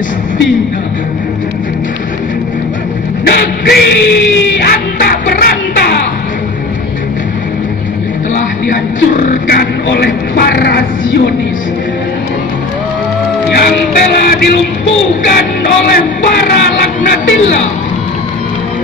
Palestina. Negeri anta beranta yang telah dihancurkan oleh para Zionis, yang telah dilumpuhkan oleh para laknatillah,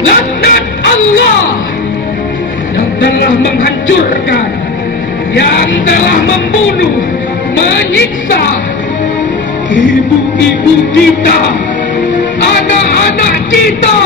laknat Allah, yang telah menghancurkan, yang telah membunuh, menyiksa ibu-ibu kita, anak-anak kita,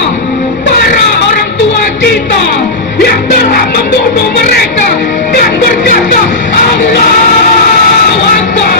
para orang tua kita, yang telah membunuh mereka dan berkata Allahu Akbar,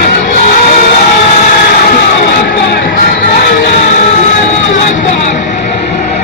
Allahu Akbar, Allahu Akbar.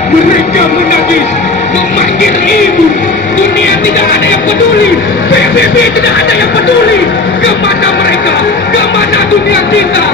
Mereka menangis, memanggil ibu. Dunia tidak ada yang peduli, PBB tidak ada yang peduli. Kemana mereka? Kemana dunia kita?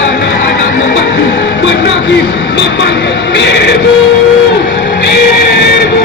Anak-anak membantu, menangis, memanggil ibu, ibu,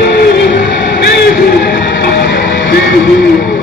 ibu, ibu.